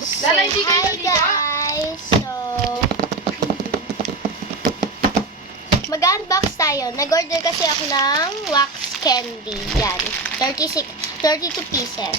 Lala, hindi kayo Hi naligo? guys! So, mag-unbox tayo. Nag-order kasi ako ng wax candy. Yan. 32 pieces.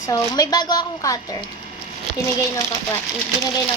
So, may bago akong cutter. Binigay ng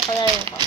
kalaro ko.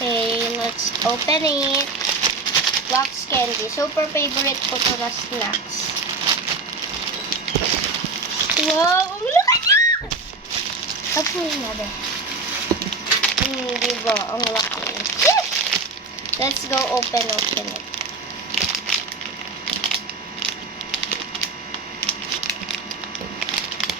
Okay, let's open it. Wax candy. Super favorite ko to na snacks. Wow! Ang laki niya! Tapos mo yung nabe. Diba? Ang laki. Let's go open it.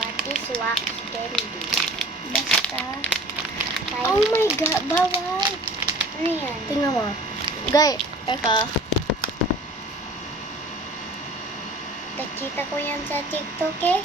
What is wax candy? Basta. Oh my God! Bawal! Ano yan? Tingnan mo. Guys, eka. Nakita ko yan sa TikTok eh.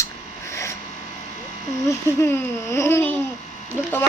Gusto mo?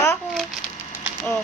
Oh.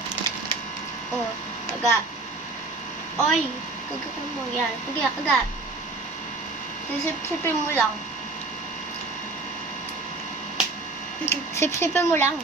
Oh. Kagat. Oy. Kagatan mo yan. Sige, kagat. Sip-sipin mo lang. Sip-sipin mo lang.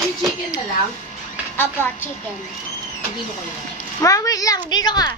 Yung chicken na lang. Apo, chicken. Hindi mo kayo. Ma, wait lang. Dito ka.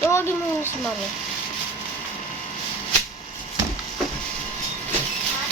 Tawagin mo muna si Mami.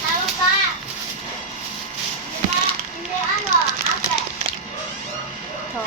Tawag ka. Hindi ano, ate. Ito.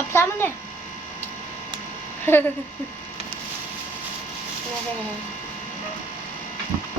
Apsa mo na.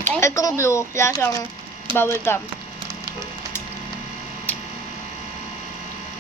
Ay, kung blue, lasang bubble gum.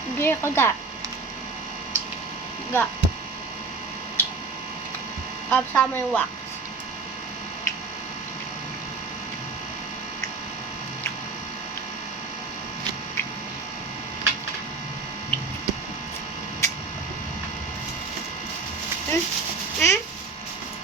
Hindi, kaga. Ga. Sama yung wax.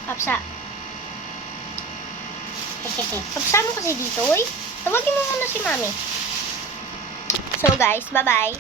Apsa. Apsa mo kasi dito, oy. Tawagin mo muna si Mami. So guys, bye-bye.